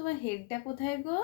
তোমার হেডটা কোথায় গো?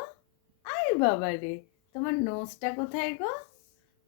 আরে বাবা রে, তোমার নোজটা কোথায় গো?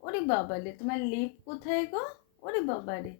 ওরে বাবা রে, তোমার লিপ কোথায় গো? ওরে বাবা রে,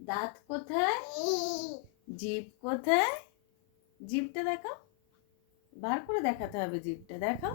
দাঁত কোথায়? জিভ কোথায়? জিভটা দেখাও, বার করে দেখাতে হবে, জিভটা দেখাও।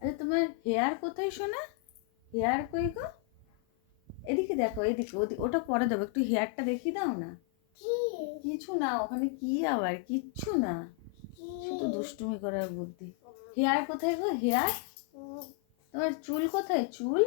আরে তোমার হেয়ার কোথায় শোনা? হেয়ার কই গো? এদিকে দেখো, এদিকে, ওটা পরে দেবো, একটু হেয়ারটা দেখিয়ে দাও না। কিছু না, ওখানে কি আবার, কিচ্ছু না, শুধু দুষ্টুমি করার বুদ্ধি। হেয়ার কোথায় গো? হেয়ার। তোমার চুল কোথায়? চুল।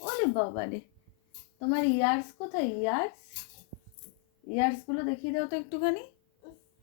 ওরে বাবা রে, তোমার ইয়ার্স কোথায়? ইয়ার্স। ইয়ার্স গুলো দেখিয়ে দাও তো একটুখানি।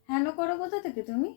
হ্যানো করো কোথা থেকে তুমি?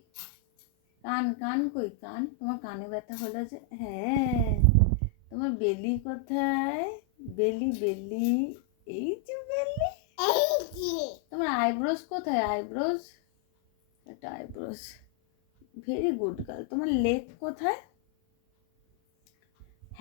কান, কান কই? কান, তোমার কানে ব্যথা হলো যে? হ্যাঁ। তোমার বেলি কোথায়? বেলি, বেলি, এই যে বেলি। তোমার আইব্রোজ কোথায়? আইব্রোজ, একটা আইব্রোজ, ভেরি গুড গার্ল। তোমার লেগ কোথায়?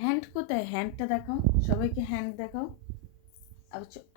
হ্যান্ড কোথায়? হ্যান্ডটা দেখাও, সবাইকে হ্যান্ড দেখাও।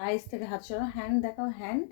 আইস থেকে হাত সরাও, হ্যান্ড দেখাও, হ্যান্ড।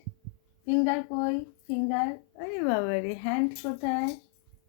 ফিঙ্গার কই? ফিঙ্গার। আরে বাবা রে, হ্যান্ড কোথায়?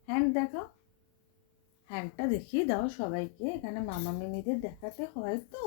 হ্যান্ড দেখাও। হ্যান্ডটা দেখিয়ে দাও সবাইকে, এখানে মামা মিমিদের দেখাতে হয় তো,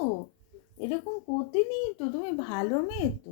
এরকম করতে নেই তো, তুমি ভালো মেয়ে তো।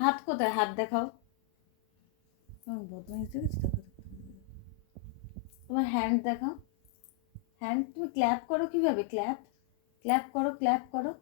হাত কোথায়? হাত দেখাও। বদমাইশ দেখেছি, দেখো। তোমার হ্যান্ড দেখাও, হ্যান্ড। তুমি ক্ল্যাপ করো কিভাবে? ক্ল্যাপ, ক্ল্যাপ করো, ক্ল্যাপ করো,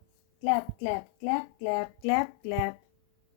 clap, clap, clap, clap, clap, clap.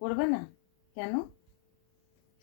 করবে না কেন?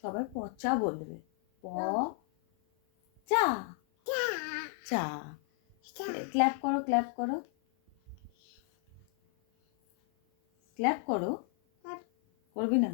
সবাই পচা বলবে, প চা, চা। ক্ল্যাপ করো, ক্ল্যাপ করো, ক্ল্যাপ করো। করবি না?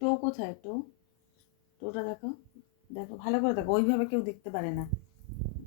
টো কোথায়? টো, টোটা দেখো, দেখো ভালো করে দেখো, ওইভাবে কেউ দেখতে পারে না।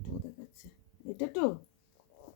টো দেখাচ্ছে, এটা টো।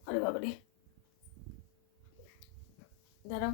আরে বাবারে, দাঁড়াও।